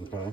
Okay.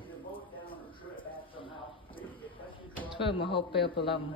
Thơ mà hộp bèo bờ lầm.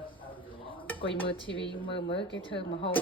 Quay mơ TV mơ cái thơ mà hộp.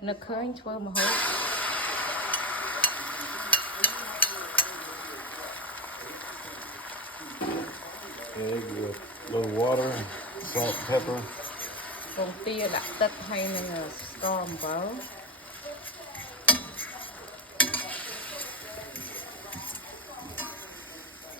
Nó khơi thơ mà hộp. Egg with a little water, salt, pepper. Còn tia đặt tất hay là storm vào.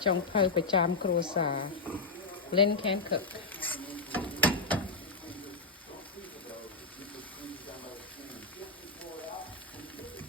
Trong phơi phải chạm cua xà. Lên can cook.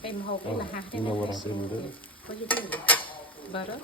Em hộp đấy là hạt You know what I didn't do? What you do? Butter?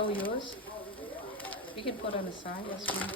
Oh, yours? You can put on the side, yes, ma'am.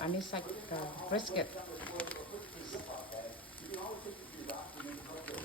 I need like brisket.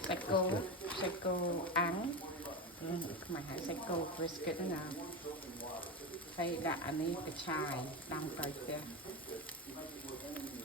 Sạch cô áng. Mày hãy sạch cô brisket nữa nào. Hay đã anh ấy cái chai đang tới kia.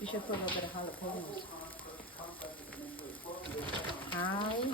You should put a little bit of jalapenos. Hai.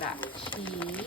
Đã cheese.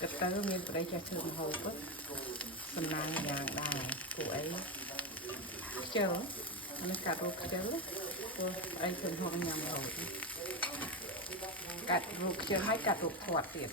Cái tới miền của đây cho thơm hộp á. Sầm nang vàng đà của ấy chờ nó cắt ruột chờ của ấy thơm hộp nhầm hộp cắt ruột chờ hay cắt ruột thoạt tiền